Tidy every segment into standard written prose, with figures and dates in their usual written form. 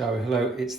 So hello, it's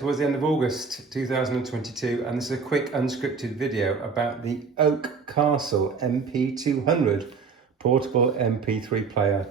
towards the end of August 2022, and this is a quick unscripted video about the Oak Castle MP200 portable MP3 player.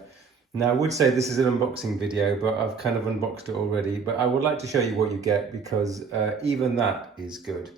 Now I would say this is an unboxing video, but I've kind of unboxed it already, but I would like to show you what you get because even that is good.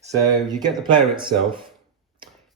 So you get the player itself,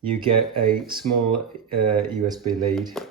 you get a small USB lead,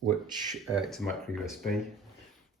which it's a micro USB.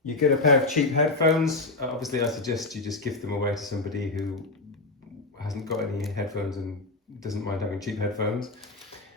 You get a pair of cheap headphones. Obviously, I suggest you just gift them away to somebody who hasn't got any headphones and doesn't mind having cheap headphones.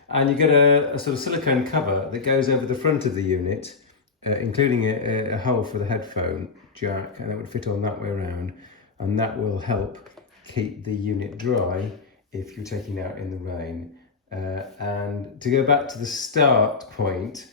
And you get a sort of silicone cover that goes over the front of the unit, including a hole for the headphone jack, and it would fit on that way around. And that will help keep the unit dry if you're taking it out in the rain. And to go back to the start point,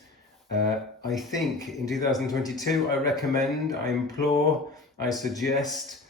I think in 2022, I recommend, I implore, I suggest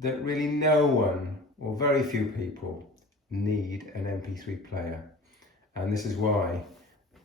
that really no one or very few people need an MP3 player. And this is why.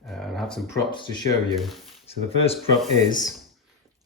And I have some props to show you. So the first prop is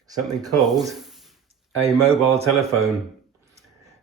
something called a mobile telephone.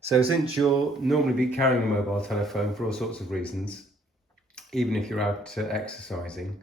So since you'll normally be carrying a mobile telephone for all sorts of reasons, even if you're out exercising,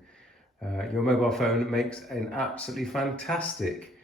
your mobile phone makes an absolutely fantastic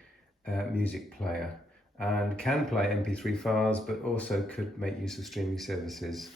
music player and can play MP3 files, but also could make use of streaming services.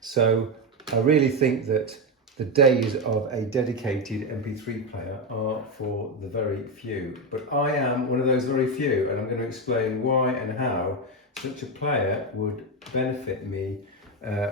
So I really think that the days of a dedicated MP3 player are for the very few. But I am one of those very few, and I'm going to explain why and how such a player would benefit me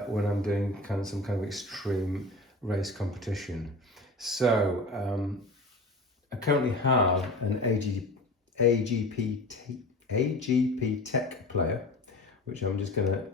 when I'm doing some kind of extreme race competition. So I currently have an AGP Tech player, which I'm just going to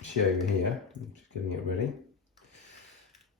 show you here. I'm just getting it ready.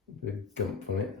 A bit of gump on it.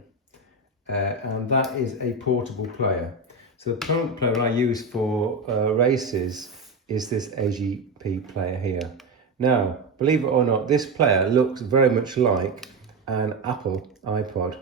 And that is a portable player. So the current player I use for races is this AGP player here. Now, believe it or not, this player looks very much like an Apple iPod.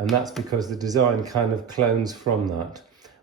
And that's because the design kind of clones from that.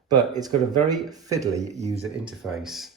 But it's got a very fiddly user interface,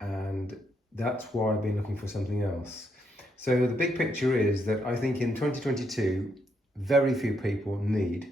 and that's why I've been looking for something else. So the big picture is that I think in 2022, very few people need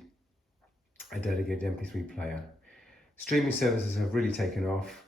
a dedicated MP3 player. Streaming services have really taken off,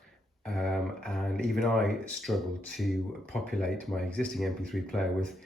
and even I struggle to populate my existing MP3 player with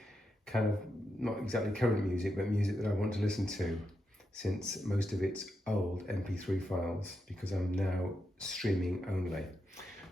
kind of not exactly current music, but music that I want to listen to, since most of it's old MP3 files, because I'm now streaming only.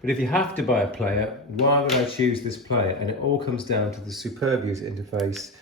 But if you have to buy a player, why would I choose this player? And it all comes down to the superb user interface,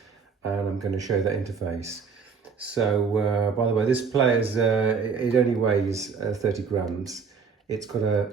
and I'm going to show that interface. So by the way, this player it only weighs 30 grams. It's got a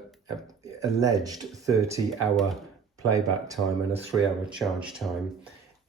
alleged 30-hour playback time and a 3-hour charge time.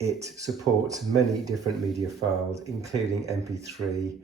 It supports many different media files, including MP3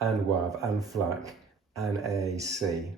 and WAV and FLAC and AAC.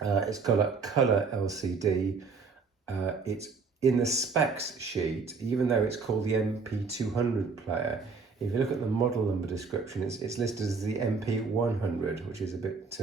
It's got a colour LCD. It's in the specs sheet, even though it's called the MP200 player. If you look at the model number description, it's listed as the MP100, which is a bit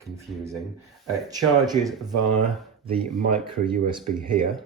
confusing. It charges via the micro USB here.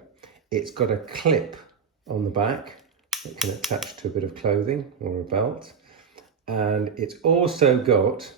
It's got a clip on the back that can attach to a bit of clothing or a belt, and it's also got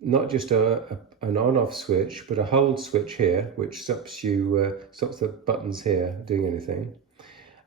not just an on-off switch, but a hold switch here, which stops the buttons here doing anything.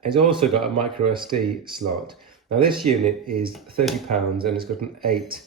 It's also got a micro SD slot. Now this unit is £30 and it's got an 8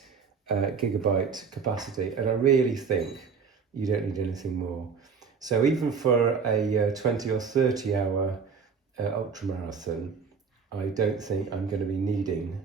gigabyte capacity, and I really think you don't need anything more. So even for a 20 or 30 hour ultra marathon, I don't think I'm going to be needing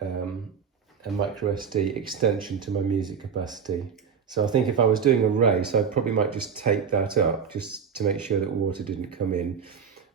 a micro SD extension to my music capacity. So I think if I was doing a race, I probably might just tape that up just to make sure that water didn't come in.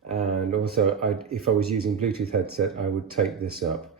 And also, if I was using Bluetooth headset, I would tape this up.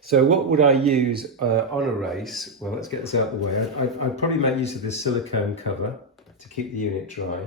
So what would I use on a race? Well, let's get this out of the way. I'd probably make use of this silicone cover to keep the unit dry.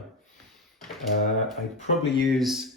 I'd probably use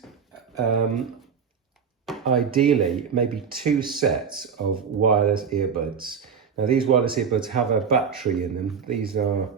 ideally maybe 2 sets of wireless earbuds. Now these wireless earbuds have a battery in them. These are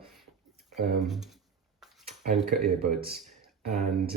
Anchor earbuds, and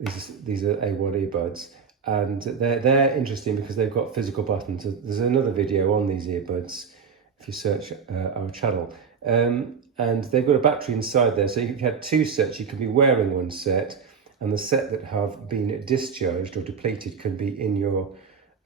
These are A1 earbuds, and they're interesting because they've got physical buttons. There's another video on these earbuds if you search our channel, and they've got a battery inside there. So if you had two sets, you can be wearing one set, and the set that have been discharged or depleted can be in your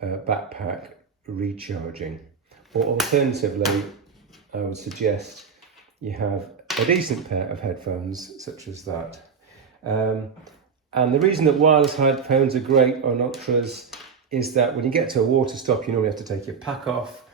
backpack recharging. Or alternatively, I would suggest you have a decent pair of headphones such as that. And the reason that wireless headphones are great on Ultras is that when you get to a water stop, you normally have to take your pack off.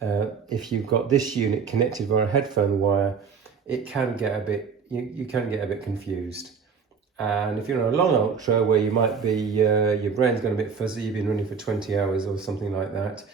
If you've got this unit connected via a headphone wire, it can get a bit, you can get a bit confused. And if you're on a long Ultra where you might be, your brain's gone a bit fuzzy, you've been running for 20 hours or something like that,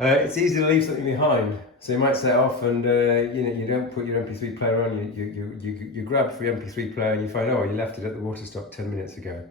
it's easy to leave something behind. So you might set off and you don't put your MP3 player on, you grab for your MP3 player and you find, oh, you left it at the water stop 10 minutes ago.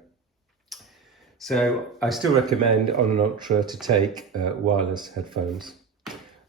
So I still recommend on an Ultra to take wireless headphones.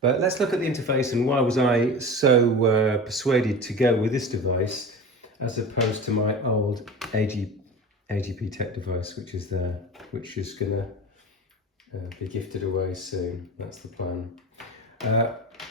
But let's look at the interface and why was I so persuaded to go with this device as opposed to my old AGP Tech device, which is there, which is going to be gifted away soon. That's the plan.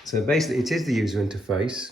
So basically it is the user interface.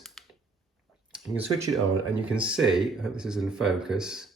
You can switch it on and you can see, I hope this is in focus.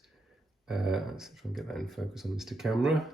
Let's try and get that in focus on Mr. Camera.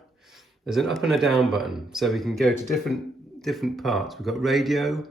There's an up and a down button, so we can go to different parts. We've got radio,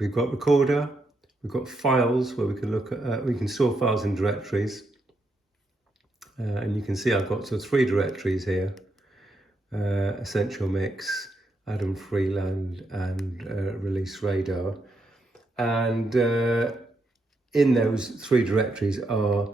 we've got recorder, we've got files where we can look at, we can store files in directories. And you can see I've got 3 directories here. Essential Mix, Adam Freeland and Release Radar, and in those 3 directories are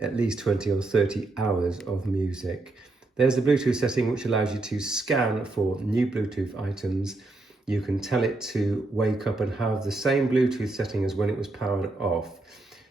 at least 20 or 30 hours of music. There's the Bluetooth setting which allows you to scan for new Bluetooth items. You can tell it to wake up and have the same Bluetooth setting as when it was powered off.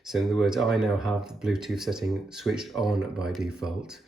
So in other words, I now have the Bluetooth setting switched on by default.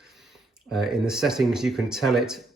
In the settings you can tell it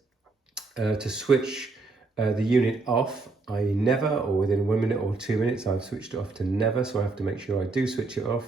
to switch the unit off, i.e. never, or within 1 minute or 2 minutes. I've switched it off to never, so I have to make sure I do switch it off.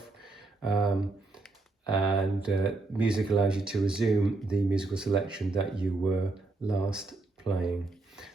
Music allows you to resume the musical selection that you were last playing.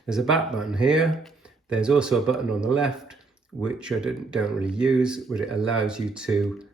There's a back button here. There's also a button on the left, which I don't really use, but it allows you to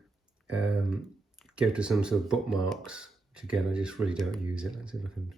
go to some sort of bookmarks, which again, I just really don't use it. Let's see if I can.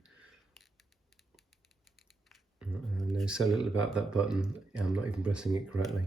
I know so little about that button, I'm not even pressing it correctly.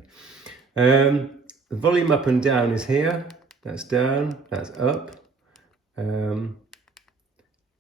The volume up and down is here, that's down, that's up.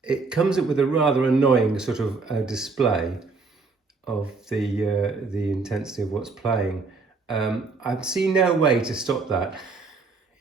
It comes up with a rather annoying sort of display of the intensity of what's playing. I see no way to stop that.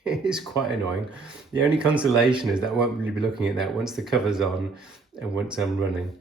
It is quite annoying. The only consolation is that I won't really be looking at that once the cover's on and once I'm running.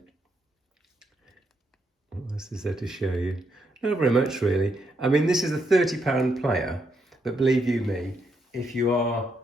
What else is there to show you? Not very much really. I mean, this is a £30 player, but believe you me, if you are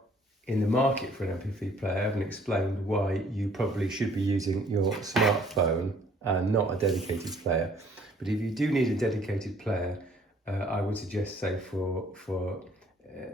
in the market for an MP3 player, I haven't explained why you probably should be using your smartphone and not a dedicated player. But if you do need a dedicated player, I would suggest, say, for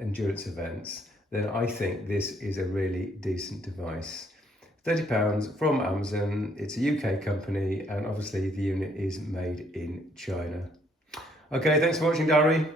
endurance events, then I think this is a really decent device. £30 from Amazon, it's a UK company, and obviously the unit is made in China. Okay, thanks for watching, Diary.